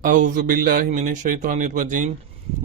औज़ुबिल्लाहिमिनश्शैतानिर्रजीम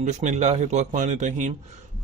बिस्मिल्लाहिर्रहमानिर्रहीम।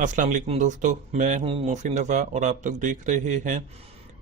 अस्सलाम वालेकुम दोस्तों, मैं हूं मोहसिन रफ़ा और आप लोग देख रहे हैं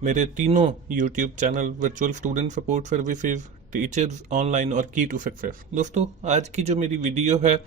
मेरे तीनों YouTube channel virtual student support services, teachers online और की टू सक्सेस। दोस्तों, आज की जो मेरी वीडियो है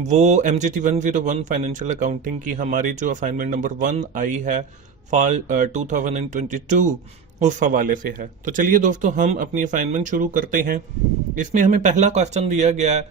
वो MGT 101 फाइनेंशियल अकाउंटिंग की हमारी जो असाइनमेंट नंबर 1 आई है फॉल 2022 उस हवाले से है। तो चलिए दोस्तों, हम अपनी असाइनमेंट शुरू करते हैं। इसमें हमें पहला क्वेश्चन दिया गया है,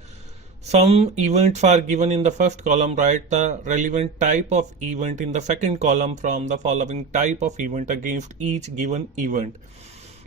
some events are given in the first column, write the relevant type of event in the second column from the following type of event against each given event.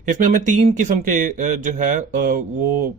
इसमें हमें तीन किस्म के जो है वो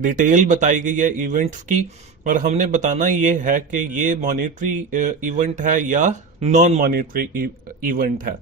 डिटेल बताई गई है इवेंट्स की, और हमने बताना ये है कि ये मॉनेटरी इवेंट है या नॉन मॉनेटरी इवेंट है।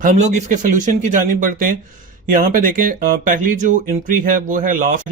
हम लोग इसके सोल्यूशन की जानिब बढ़ते हैं। यहाँ पे देखें, पहली जो एंट्री है वो है लॉस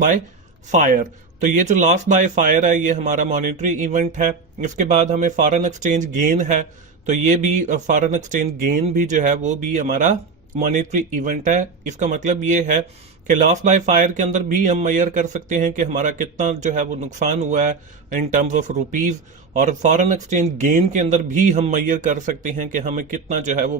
बाय फायर। तो ये जो लॉस बाय फायर है ये हमारा मॉनेटरी इवेंट है। इसके बाद हमें फॉरेन एक्सचेंज गेन है, तो ये भी फॉरेन एक्सचेंज गेन भी जो है वो भी हमारा मॉनेटरी इवेंट है। इसका मतलब ये है कि लॉस बाय फायर के अंदर भी हम मेजर कर सकते हैं कि हमारा कितना जो है वो नुकसान हुआ है इन टर्म्स ऑफ रुपीज, और फॉरेन एक्सचेंज गेन के अंदर भी हम मेजर कर सकते हैं कि हमें कितना जो है वो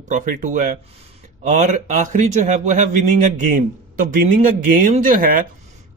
प्रॉफिट हुआ है। और आखिरी जो है वो है विनिंग अ गेम। तो विनिंग अ गेम जो है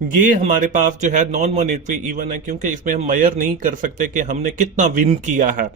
ये हमारे पास जो है नॉन मॉनेटरी इवेंट है, क्योंकि इसमें हम मेजर नहीं कर सकते कि हमने कितना विन किया है,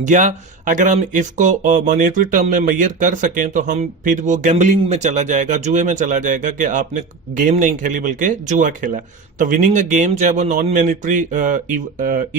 या अगर हम इसको मॉनेटरी टर्म में मेजर कर सकें तो हम फिर वो गैम्बलिंग में चला जाएगा, जुए में चला जाएगा कि आपने गेम नहीं खेली बल्कि जुआ खेला। तो विनिंग अ गेम जो है वो नॉन मॉनेटरी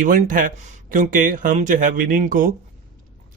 इवेंट है, क्योंकि हम जो है विनिंग को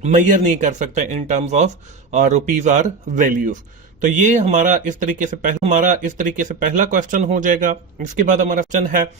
मेजर नहीं कर सकते इन टर्म्स ऑफ रुपीज और वैल्यूज। तो ये हमारा इस तरीके से पहला क्वेश्चन हो जाएगा। इसके बाद हमारा क्वेश्चन है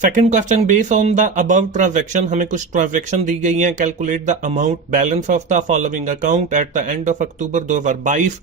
second question, based on the above transaction, हमें कुछ ट्रांजैक्शन दी गई हैं। Calculate the amount balance of the following account at the end of October 2022।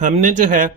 हमने जो है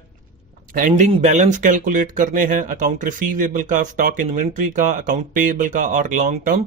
एंडिंग बैलेंस कैलकुलेट करने हैं अकाउंट रिसीवेबल का, स्टॉक इन्वेंट्री का, अकाउंट पेएबल का और लॉन्ग टर्म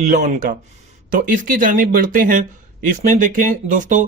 लोन का। तो इसकी जानिब बढ़ते हैं। इसमें देखें दोस्तों,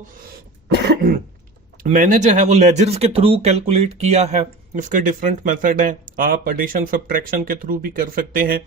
मैंने जो है वो लेजर्स के थ्रू कैलकुलेट किया है। इसके डिफरेंट मेथड हैं, आप एडिशन सब्ट्रैक्शन के थ्रू भी कर सकते हैं,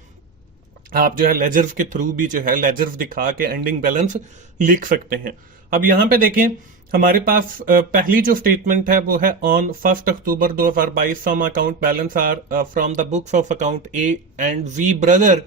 आप जो है लेजर्स के थ्रू भी जो है लेजर्स दिखा के एंडिंग बैलेंस लिख सकते हैं। अब यहाँ पे देखें, हमारे पास पहली जो स्टेटमेंट है वो है on 1 October 2022 some account balance are from the books of account A and V brother.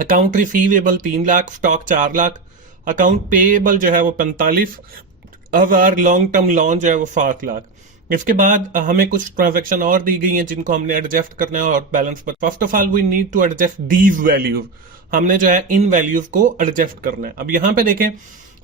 Account receivable 3 lakh, stock 4 lakh, account payable जो है वो 45,000, लॉन्ग टर्म लोन जो है वो 7 लाख। इसके बाद हमें कुछ ट्रांजैक्शन और दी गई हैं जिनको हमने एडजस्ट करना है और बैलेंस पर। First of all we need to adjust these values, हमने जो है इन वैल्यूज को एडजस्ट करना है। अब यहाँ पे देखें,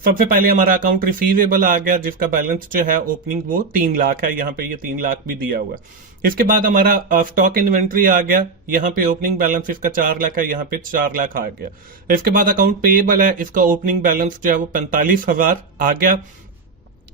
सबसे पहले हमारा अकाउंट रिसीवेबल आ गया जिसका बैलेंस जो है ओपनिंग वो 3 लाख है, यहाँ पे ये 3 लाख भी दिया हुआ है। इसके बाद हमारा स्टॉक इन्वेंट्री आ गया, यहाँ पे ओपनिंग बैलेंस इसका 4 लाख है, यहाँ पे 4 लाख आ गया। इसके बाद अकाउंट पेएबल है, इसका ओपनिंग बैलेंस जो है वो 45,000 आ गया।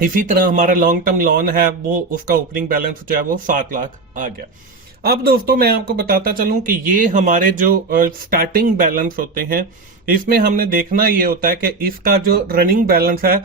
इसी तरह हमारा लॉन्ग टर्म लोन है वो उसका ओपनिंग बैलेंस जो है वो 7 लाख आ गया। अब दोस्तों मैं आपको बताता चलूं कि ये हमारे जो स्टार्टिंग बैलेंस होते हैं, इसमें हमने देखना ये होता है कि इसका जो रनिंग बैलेंस है,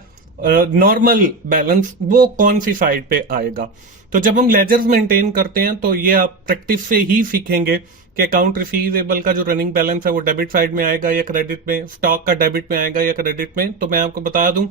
नॉर्मल बैलेंस, वो कौन सी साइड पे आएगा। तो जब हम लेजर्स मेंटेन करते हैं तो ये आप प्रैक्टिस से ही सीखेंगे कि अकाउंट रिसीवेबल का जो रनिंग बैलेंस है वो डेबिट साइड में आएगा या क्रेडिट में, स्टॉक का डेबिट में आएगा या क्रेडिट में। तो मैं आपको बता दूं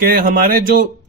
कि हमारे जो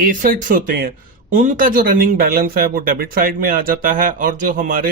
एसेट्स होते हैं उनका जो रनिंग बैलेंस है वो डेबिट साइड में आ जाता है, और जो हमारे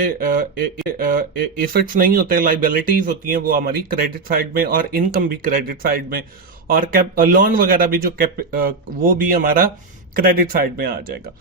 एसेट्स नहीं होते, लाइबिलिटीज होती हैं, वो हमारी क्रेडिट साइड में, और इनकम भी क्रेडिट साइड में, और लोन वगैरह भी जो वो भी हमारा क्रेडिट साइड में आ जाएगा।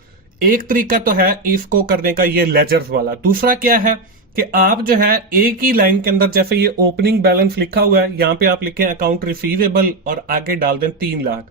एक तरीका तो है इसको करने का ये लेजर्स वाला। दूसरा क्या है कि आप जो है एक ही लाइन के अंदर, जैसे ये ओपनिंग बैलेंस लिखा हुआ है, यहाँ पे आप लिखें अकाउंट रिसीवेबल और आगे डाल दें 3 लाख,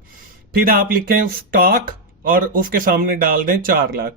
फिर आप लिखें स्टॉक और उसके सामने डाल दें 4 लाख,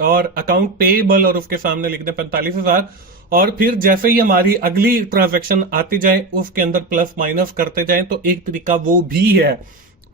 और अकाउंट पेएबल और उसके सामने लिख दें 45,000, और फिर जैसे ही हमारी अगली ट्रांजैक्शन आती जाए उसके अंदर प्लस माइनस करते जाएं। तो एक तरीका वो भी है,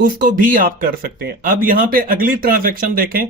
उसको भी आप कर सकते हैं। अब यहां पे अगली ट्रांजैक्शन देखें,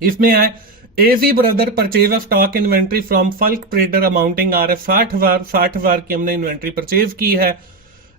इसमें आए AG brother purchase of stock inventory from Falk trader amounting R 60,000 की हमने इन्वेंट्री परचेज की है।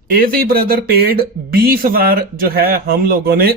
एजी ब्रदर पेड 20,000 जो है हम लोगों ने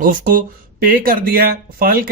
उसको पे कर दिया है फल्क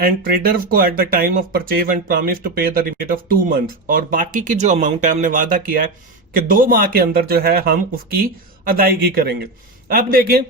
एंड ट्रेडर्स को at the time of purchase and promise to pay the remit of 2 months, और बाकी की जो अमाउंट है हमने वादा किया है कि 2 माह के अंदर जो है हम उसकी अदायगी करेंगे। अब देखें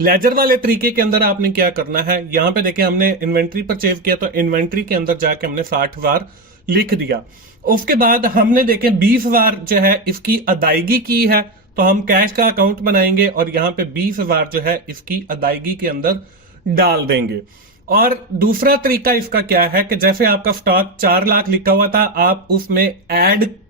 लेजर वाले तरीके के अंदर आपने क्या करना है, यहां पे देखें हमने इन्वेंट्री परचेज किया तो इन्वेंट्री के अंदर जाके हमने 60 बार लिख दिया। उसके बाद हमने देखें 20 बार जो है इसकी अदायगी की है, तो हम कैश का अकाउंट बनाएंगे और यहां पे 20 बार जो है इसकी अदायगी के अंदर डाल देंगे। और दूसरा तरीका इसका क्या है कि जैसे आपका स्टॉक 4 लाख लिखा हुआ था, आप उसमें ऐड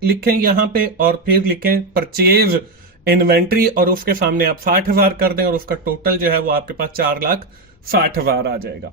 लिखें यहां पे और फिर लिखें परचेज इन्वेंट्री और उसके सामने आप 60,000 कर दें और उसका टोटल जो है वो आपके पास 4,60,000 आ जाएगा।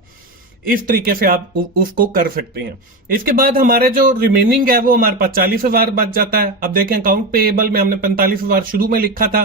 इस तरीके से आप उसको कर सकते हैं। इसके बाद हमारे जो रिमेनिंग है वो हमारे पास 40,000 बच जाता है। अब देखें अकाउंट पेएबल में हमने 45,000 शुरू में लिखा था,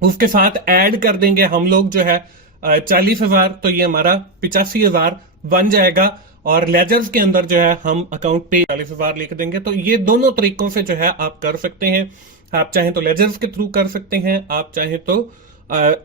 उसके साथ ऐड कर देंगे हम लोग जो है 40,000, तो ये हमारा 85,000 बन जाएगा। और लेजर्स के अंदर जो है हम अकाउंट पे 40,000 लिख देंगे। तो ये दोनों तरीकों से जो है आप कर सकते हैं। आप चाहें तो लेजर्स के थ्रू कर सकते हैं, आप चाहें तो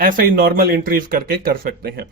ऐसे ही नॉर्मल एंट्रीज करके कर सकते हैं।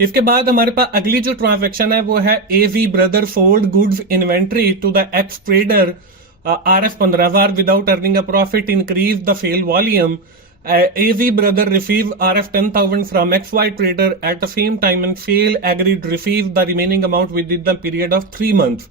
इसके बाद हमारे पास अगली जो ट्रांजैक्शन है वो है AV brother sold goods inventory to the X trader RF 15,000 without earning a profit increase the sale volume. AV brother receive RF 10,000 from XY trader at the same time and fail agreed receive the remaining amount within the period of 3 months।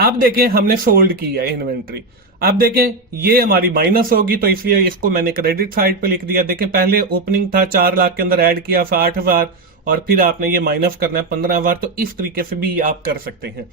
अब देखें हमने sold की है inventory, अब देखें ये हमारी minus होगी तो इसलिए इसको मैंने क्रेडिट साइड पे लिख दिया। देखें पहले ओपनिंग था 4 लाख के अंदर ऐड किया 60,000 और फिर आपने ये माइनस करना है 15,000, तो इस तरीके से भी आप कर सकते हैं।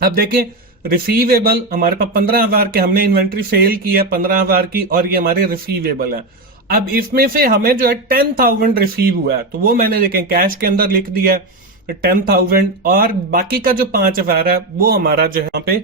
अब देखें रिसीवेबल हमारे पास 15,000 के हमने इन्वेंट्री सेल की है 15,000 की और ये हमारे रिसीवेबल है। अब इसमें से हमें जो है 10,000 रिसीव हुआ है तो वो मैंने देखें कैश के अंदर लिख दिया है 10,000 और बाकी का जो 5,000 है वो हमारा जो है यहाँ पे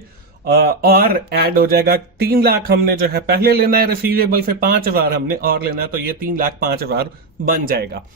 और ऐड हो जाएगा। 3 लाख हमने जो है पहले लेना है रिसीवेबल से, 5,000 हमने और लेना है तो ये 3,05,000 बन जाएगा।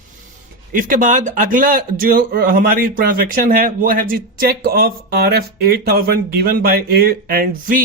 इसके बाद अगला जो हमारी ट्रांजैक्शन है वो है G cheque of RF 8,000 given by A and V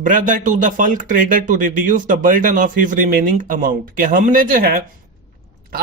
brother to the Falk trader to reduce the burden of his remaining amount. कि हमने जो है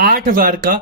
8,000 का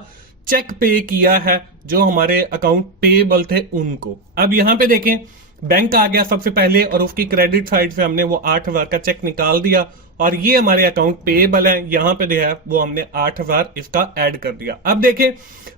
चेक पे किया है जो हमारे अकाउंट पेएबल थे उनको। अब यहां पे देखें बैंक आ गया सबसे पहले और उसकी क्रेडिट साइड से हमने वो 8,000 का चेक निकाल दिया और ये हमारे अकाउंट पेएबल है, यहां पे जो है वो हमने 8,000 इसका ऐड कर दिया। अब देखें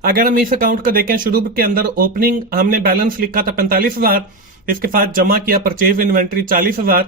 अगर हम इस अकाउंट को देखें शुरू के अंदर ओपनिंग हमने बैलेंस लिखा था 45,000, इसके साथ जमा किया परचेज इन्वेंट्री 40,000,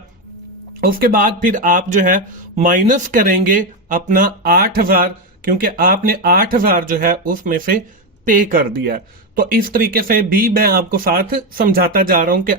उसके बाद फिर आप जो है माइनस करेंगे अपना 8,000 क्योंकि आपने 8,000 जो है उसमें से पे कर दिया। तो इस तरीके से भी मैं आपको साथ समझाता जा रहा हूं कि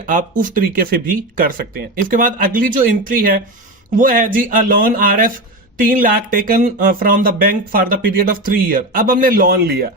आप उस तरीके से भी कर सकते हैं। इसके बाद अगली जो एंट्री है वो है G a loan RF 3 lakh taken from the bank for the period of 3 year. अब हमने लोन लिया,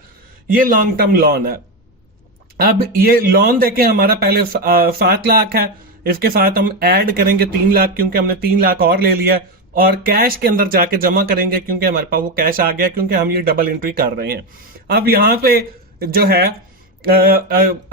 ये लॉन्ग टर्म लोन है। अब ये लोन देखें हमारा पहले 7 लाख है, इसके साथ हम ऐड करेंगे 3 लाख क्योंकि हमने 3 लाख और ले लिया और कैश के अंदर जाके जमा करेंगे क्योंकि हमारे पास वो कैश आ गया क्योंकि हम ये डबल एंट्री कर रहे हैं। अब यहां पे जो है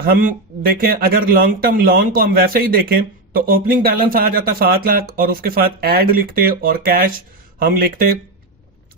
हम देखें अगर लॉन्ग टर्म लोन को हम वैसे ही देखें तो ओपनिंग बैलेंस आ जाता 7 लाख और उसके साथ ऐड लिखते और कैश हम लिखते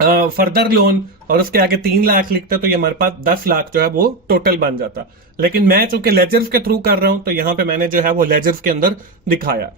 फर्दर लोन और उसके आगे 3 लाख लिखते तो ये हमारे पास 10 लाख जो है वो टोटल बन जाता। लेकिन मैं चूंकि लेजर्स के थ्रू कर रहा हूं तो यहां पे मैंने जो है वो लेजर्स के अंदर दिखाया।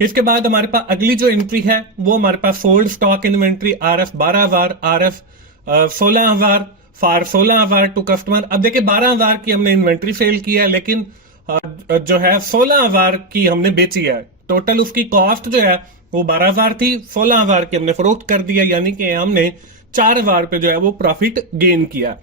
इसके बाद हमारे पास अगली जो एंट्री है वो हमारे पास sold stock inventory RF 12,000 RF 16,000 for 16,000 to customer. अब देखिए 12,000 की हमने इन्वेंट्री सेल की है लेकिन जो है 16,000 की हमने बेची है। टोटल उसकी कॉस्ट जो है वो 12,000 थी, 16,000 की हमने फरोख्त कर दिया यानी कि हमने 4,000 पे जो है वो प्रॉफिट गेन किया।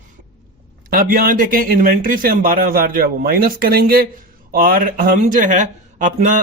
अब यहां देखें इन्वेंट्री से हम 12,000 जो है वो माइनस करेंगे और हम जो है अपना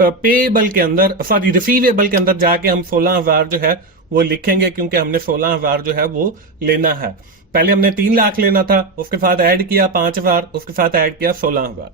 पेएबल के अंदर सॉरी रिसीवेबल के अंदर जाके हम 16,000 जो है वो लिखेंगे क्योंकि हमने 16,000 जो है वो लेना है। पहले हमने 3 लाख लेना था, उसके साथ ऐड किया 5,000, उसके साथ ऐड किया 16,000।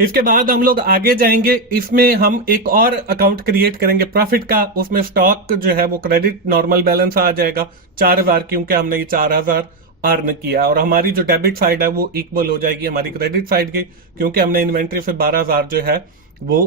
इसके बाद हम लोग आगे जाएंगे, इसमें हम एक और अकाउंट क्रिएट करेंगे प्रॉफिट का, उसमें स्टॉक जो है वो क्रेडिट नॉर्मल बैलेंस आ जाएगा 4,000 क्योंकि हमने ये 4,000 अर्न किया और हमारी जो डेबिट साइड है वो इक्वल हो जाएगी हमारी क्रेडिट साइड की क्योंकि हमने इन्वेंट्री से 12,000 जो है वो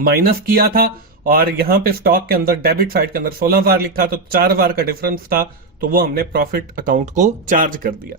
माइनस किया था और यहां पे स्टॉक के अंदर डेबिट साइड के अंदर 16,000 लिखा तो 4,000 का डिफरेंस था तो वो हमने प्रॉफिट अकाउंट को चार्ज कर दिया।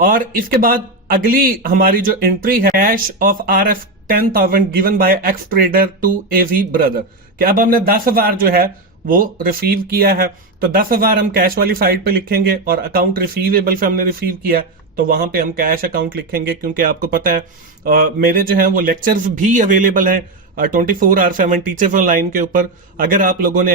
और इसके बाद अगली हमारी जो एंट्री है, cash of RF 10,000 given by X trader to AV brother, कि अब हमने 10,000 जो है वो रिसीव किया है, तो 10,000 हम कैश वाली साइड पे लिखेंगे और अकाउंट रिसीवेबल से हमने रिसीव किया तो वहां पे हम कैश अकाउंट लिखेंगे, क्योंकि आपको पता है मेरे जो है वो लेक्चर्स भी अवेलेबल हैं 24/7 टीचर्स ऑनलाइन के ऊपर। अगर आप लोगों ने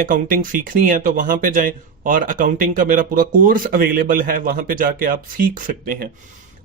अकाउंटिंग सीखनी है तो वहां पे जाएं, और अकाउंटिंग का मेरा पूरा कोर्स अवेलेबल है, वहां पे जाके आप सीख सकते हैं।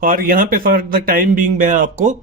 और यहाँ पे फॉर द टाइम बीइंग मैं आपको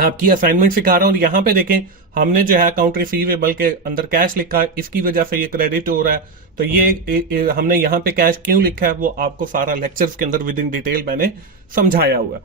आपकी असाइनमेंट सिखा रहा हूं। यहाँ पे देखें, हमने जो है अकाउंट रिसीवेबल के अंदर कैश लिखा, इसकी वजह से ये क्रेडिट हो रहा है। तो ये हमने यहाँ पे कैश क्यों लिखा है वो आपको सारा लेक्चर्स के अंदर विद इन डिटेल मैंने समझाया हुआ।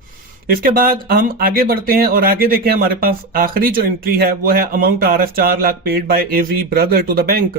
इसके बाद हम आगे बढ़ते हैं और आगे देखें, हमारे पास आखिरी जो एंट्री है वो है amount RF 4 lakh paid by AV brother to the bank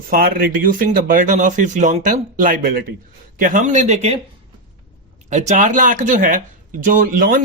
for reducing the burden of his long term liability, कि हमने देखें 4 लाख जो है जो लोन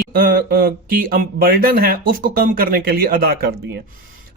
की बर्डन है उसको कम करने के लिए अदा कर दिए।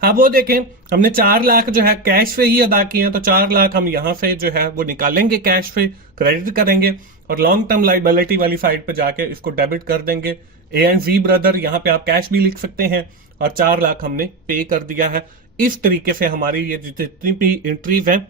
अब वो देखें, हमने 4 लाख जो है कैश से ही अदा किए हैं, तो 4 लाख हम यहां से जो है वो निकालेंगे, कैश से क्रेडिट करेंगे और लॉन्ग टर्म लाइबिलिटी वाली साइड पे जाके इसको डेबिट कर देंगे। A&V ब्रदर, यहां पे आप कैश भी लिख सकते हैं, और 4 लाख हमने पे कर दिया है। इस तरीके से हमारी ये जितनी भी एंट्रीज हैं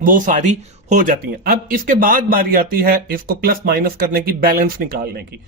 वो सारी हो जाती हैं। अब इसके बाद बारी आती है इसको प्लस माइनस करने की, बैलेंस निकालने की।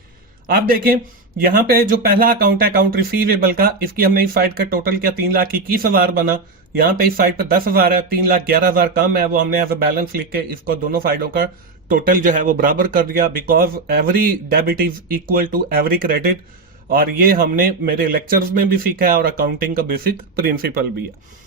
आप देखें, यहां पे जो पहला अकाउंट है अकाउंट रिसीवेबल का, इसकी हमने इस साइड का टोटल किया 3,21,000 बना। यहां पे इस साइड पे 10,000 है, 3,11,000 कम है, वो हमने एज अ बैलेंस लिख के इसको दोनों साइडों का टोटल जो है वो बराबर कर दिया, because every debit is equal to every credit. और ये हमने मेरे लेक्चर्स में भी सीखा है और अकाउंटिंग का बेसिक प्रिंसिपल भी है।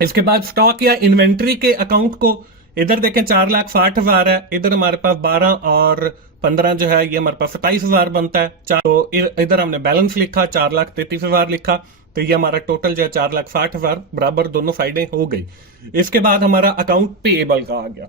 इसके बाद स्टॉक या इन्वेंट्री के अकाउंट को इधर देखें 4,60,000 है, इधर हमारे पास 12 और 15 जो है ये हमारे पास 27,000 बनता है। तो इधर हमने बैलेंस लिखा 4,33,000 लिखा, तो ये हमारा टोटल जो है 4,60,000 बराबर दोनों साइडें हो गई। इसके बाद हमारा अकाउंट पेएबल का आ गया।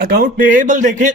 अकाउंट पेएबल देखें,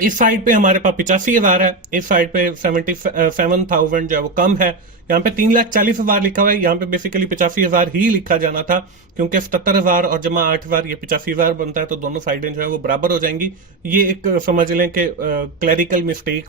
इस साइड पे हमारे पास 85,000 है, इस साइड पे 77,000 जो है वो कम है। यहाँ पे 3,40,000 लिखा हुआ है, यहाँ पे बेसिकली 85,000 ही लिखा जाना था, क्योंकि 77,000 और जमा 8,000 ये 85,000 बनता है, तो दोनों साइडें जो है वो बराबर हो जाएंगी। ये एक समझ लें कि क्लैरिकल मिस्टेक,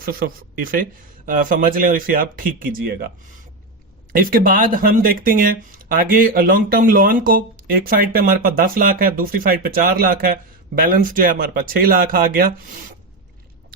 इसे समझ लें और इसे आप ठीक कीजिएगा। इसके बाद हम देखते हैं आगे लॉन्ग टर्म लोन को, एक साइड पे हमारे पास 10 लाख है, दूसरी साइड पे 4 लाख है, बैलेंस जो है हमारे पास 6 लाख आ गया।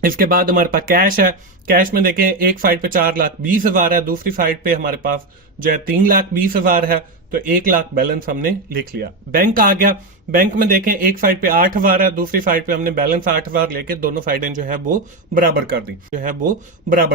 इसके बाद हमारे पास कैश है, कैश में देखें एक साइड पे 4,20,000 है, दूसरी साइड पे हमारे पास जो है 3,20,000 है, तो 1 लाख बैलेंस हमने लिख लिया। बैंक आ गया, बैंक में देखें एक साइड पे 8,000 है, दूसरी साइड पे हमने बैलेंस 8,000 लेके दोनों साइडें जो है वो बराबर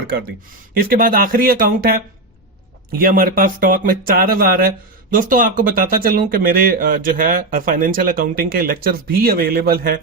कर दी, इसके बाद आखिरी अकाउंट है, ये हमारे पास स्टॉक में 4,000 है। दोस्तों आपको बताता चलूं कि मेरे जो है फाइनेंशियल अकाउंटिंग के लेक्चर्स भी अवेलेबल है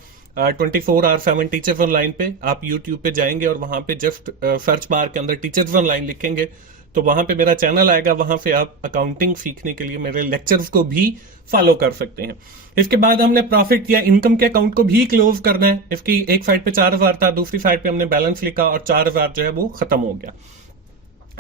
24/7 टीचर्स ऑनलाइन पे। आप यूट्यूब पे जाएंगे और वहां पे जस्ट सर्च बार के अंदर टीचर्स ऑनलाइन लिखेंगे तो वहां पे मेरा चैनल आएगा, वहां से आप अकाउंटिंग सीखने के लिए मेरे लेक्चर्स को भी फॉलो कर सकते हैं। इसके बाद हमने प्रॉफिट या इनकम के अकाउंट को भी क्लोज करना है। इसकी एक साइड पे 4,000 था, दूसरी साइड पे हमने बैलेंस लिखा और 4,000 जो है वो खत्म हो गया।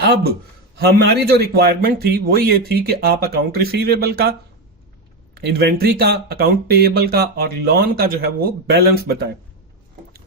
अब हमारी जो रिक्वायरमेंट थी वो ये थी कि आप अकाउंट रिसीवेबल का, इन्वेंट्री का, अकाउंट पेएबल का और लोन का जो है वो बैलेंस बताएं।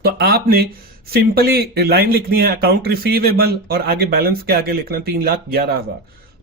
तो आपने सिंपली लाइन लिखनी है अकाउंट रिसीवेबल और आगे बैलेंस के आगे लिखना 3,11,000।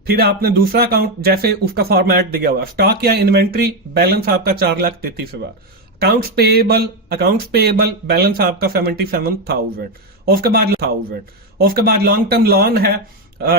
फिर आपने दूसरा अकाउंट जैसे उसका फॉर्मेट दिया हुआ, स्टॉक या इन्वेंट्री, बैलेंस आपका 4,33,000। अकाउंट्स पेएबल बैलेंस आपका 77,000। उसके बाद लॉन्ग टर्म लोन है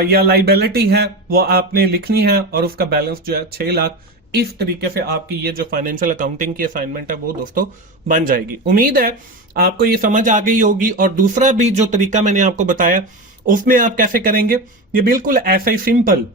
या लाइबिलिटी है वो आपने लिखनी है और उसका बैलेंस जो है 6 लाख। इस तरीके से आपकी ये जो फाइनेंशियल अकाउंटिंग की असाइनमेंट है वो दोस्तों बन जाएगी। उम्मीद है आपको ये समझ आ गई होगी। और दूसरा भी जो तरीका मैंने आपको बताया उसमें आप कैसे करेंगे, ये बिल्कुल ऐसा ही सिंपल।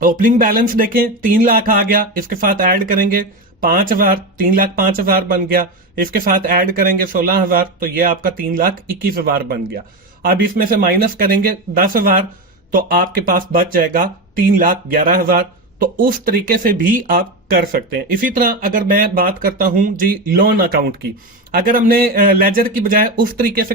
ओपनिंग बैलेंस देखें 3 लाख आ गया, इसके साथ ऐड करेंगे 5,000, 3,05,000 बन गया, इसके साथ ऐड करेंगे 16,000, तो ये आपका 3,21,000 बन गया। अब इसमें से माइनस करेंगे 10,000 तो आपके पास बच जाएगा 3,11,000। तो उस तरीके से भी आप कर सकते हैं। इसी तरह अगर मैं बात करता हूं जी लोन अकाउंट की, अगर हमने लेजर की बजाय उस तरीके से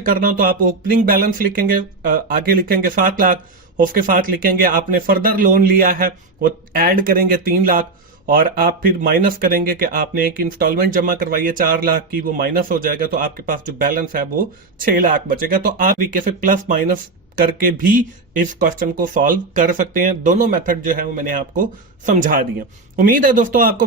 करना हो तो आप ओपनिंग बैलेंस लिखेंगे, आगे लिखेंगे 7 लाख, उसके साथ लिखेंगे आपने फर्दर लोन लिया है, वो ऐड करेंगे 3 लाख, और आप फिर माइनस करेंगे कि आपने एक इंस्टॉलमेंट जमा करवाई है 4 लाख की, वो माइनस हो जाएगा तो आपके पास जो बैलेंस है वो 6 लाख बचेगा। तो आप तरीके से प्लस माइनस करके भी इस क्वेश्चन को सॉल्व कर सकते हैं। दोनों मेथड जो है वो मैंने आपको समझा दिए। उम्मीद है दोस्तों आपको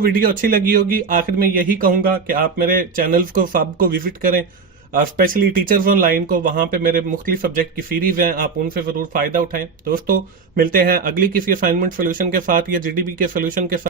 वीडियो अच्छी लगी होगी। आखिर में यही कहूंगा कि आप मेरे चैनल्स को सबको विजिट करें, स्पेशली टीचर्स ऑनलाइन को। वहां पे मेरे मुख्तलिफ सब्जेक्ट की सीरीज हैं, आप उनसे जरूर फायदा उठाएं। दोस्तों मिलते हैं अगली किसी असाइनमेंट सोल्यूशन के साथ या जीडीबी के सोल्यूशन के साथ।